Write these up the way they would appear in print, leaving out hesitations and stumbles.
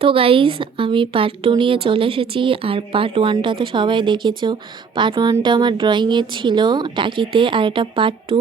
তো গাইস, আমি পার্ট 2 নিয়ে চলে এসেছি। আর পার্ট 1টা তো সবাই দেখেছো। পার্ট 1টা আমার ড্রয়িংয়ের ছিল টাকিতে, আর এটা পার্ট 2।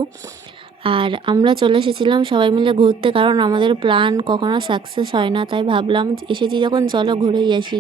আর আমরা চলে এসেছিলাম সবাই মিলে ঘুরতে, কারণ আমাদের প্ল্যান কখনো সাকসেস হয় না, তাই ভাবলাম এসেছি যখন চলো ঘুরেই আসি।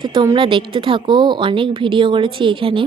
তো তোমরা দেখতে থাকো, অনেক ভিডিও করেছি এখানে।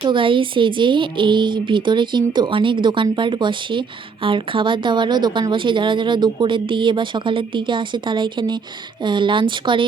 তো গাইস, এই যে এই ভিতরে কিন্তু অনেক দোকানপাট বসে, আর খাবার দাবারও দোকান বসে। যারা যারা দুপুরের দিকে বা সকালের দিকে আসে তারা এখানে লাঞ্চ করে।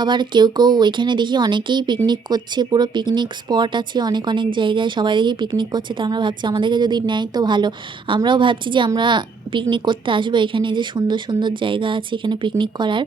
আবার কেউ কেউ ওইখানে দেখি অনেকেই পিকনিক করছে, পুরো পিকনিক স্পট আছে অনেক অনেক জায়গায়, সবাই দেখি পিকনিক করছে। তো আমরা ভাবছি আমাদেরকে যদি নেয় তো ভালো। আমরাও ভাবছি যে আমরা পিকনিক করতে আসবো এখানে, যে সুন্দর সুন্দর জায়গা আছে এখানে পিকনিক করার।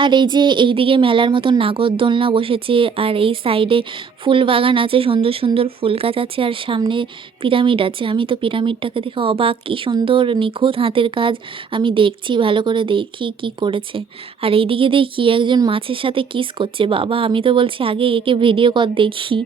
আর এই যে এইদিকে মেলার মতন নাগরদোলনা বসেছে, আর এই সাইডে ফুল বাগান আছে, সুন্দর সুন্দর ফুল গাছ আছে, আর সামনে পিরামিড আছে। আমি তো পিরামিডটাকে দেখে অবাক, কি সুন্দর নিখুঁত হাতের কাজ। আমি দেখছি, ভালো করে দেখি কি করেছে। আর এইদিকে দেখি একজন মাছের সাথে কিস করছে। বাবা, আমি তো বলছি আগে একে ভিডিও কর দেখি।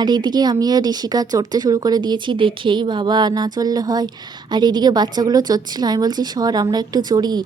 আর এদিকে আমি আর ঋষিকা চড়তে শুরু করে দিয়েছি দেখেই, বাবা না চললে হয়। আর এদিকে বাচ্চাগুলো চড়ছিল, আমি বলছি সর আমরা একটু চড়ি।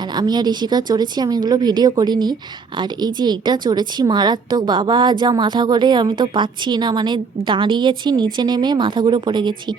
আর আমি আর ঋষিকা চড়েছি, আমি এগুলো ভিডিও করিনি। আর এই যে এইটা চড়েছি, মারাত্মক বাবা, যা মাথা করে আমি তো পাচ্ছি না, মানে দাঁড়িয়েছি নিচে নেমে মাথা ঘুরে পড়ে গেছি।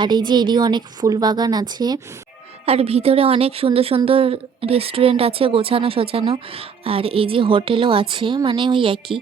আর এই যে এইদিকে অনেক ফুল বাগান আছে, আর ভিতরে অনেক সুন্দর সুন্দর রেস্টুরেন্ট আছে গোছানো সোছানো। আর এই যে হোটেলও আছে, মানে ওই একই।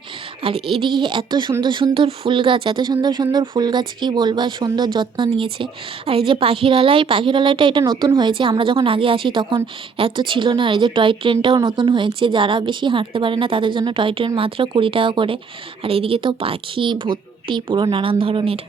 আর এদিকে এত সুন্দর সুন্দর ফুল গাছ, এত সুন্দর সুন্দর ফুল গাছ কি বলবো, আর সুন্দর যত্ন নিয়েছে। আর এই যে পাখিরালয়টা এটা নতুন হয়েছে, আমরা যখন আগে আসি তখন এত ছিল না। আর এই যে টয় ট্রেনটাও নতুন হয়েছে, যারা বেশি হাঁটতে পারে না তাদের জন্য টয় ট্রেন মাত্র 20 টাকা করে। আর এইদিকে তো পাখি ভর্তি, পুরো নানান ধরনের।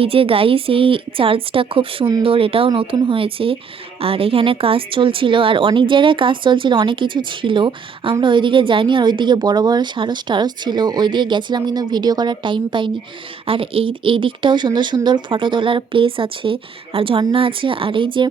এই যে গাইস, এই চার্চটা খুব সুন্দর, এটাও নতুন হয়েছে। আর এখানে কাজ চলছিল, আর অনেক জায়গায় কাজ চলছিল, অনেক কিছু ছিল। আমরা ওইদিকে যাইনি, আর ওইদিকে বড় বড় সারস টারস ছিল, ওইদিকে গেছিলাম কিন্তু ভিডিও করার টাইম পাইনি। আর এই দিকটাও সুন্দর সুন্দর ফটো তোলার প্লেস আছে, আর ঝর্ণা আছে। আর এই যে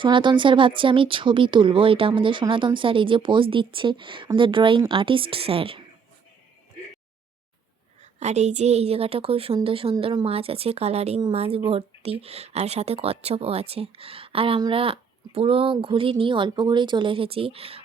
সনাতন স্যার, ভাবছি আমি ছবি তুলবো, এটা আমাদের সনাতন স্যার এই যে পোজ দিচ্ছে, আমাদের ড্রয়িং আর্টিস্ট স্যার। আর এই যে এই জায়গাটা খুব সুন্দর সুন্দর মাছ আছে, কালারিং মাছ ভর্তি, আর সাথে কচ্ছপও আছে। আর আমরা পুরো ঘুরিনি, অল্প ঘুরেই চলে এসেছি।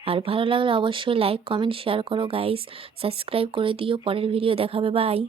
আর ভালো লাগলে অবশ্যই লাইক কমেন্ট শেয়ার করো গাইস, সাবস্ক্রাইব করে দিও। পরের ভিডিও দেখাবে, বাই।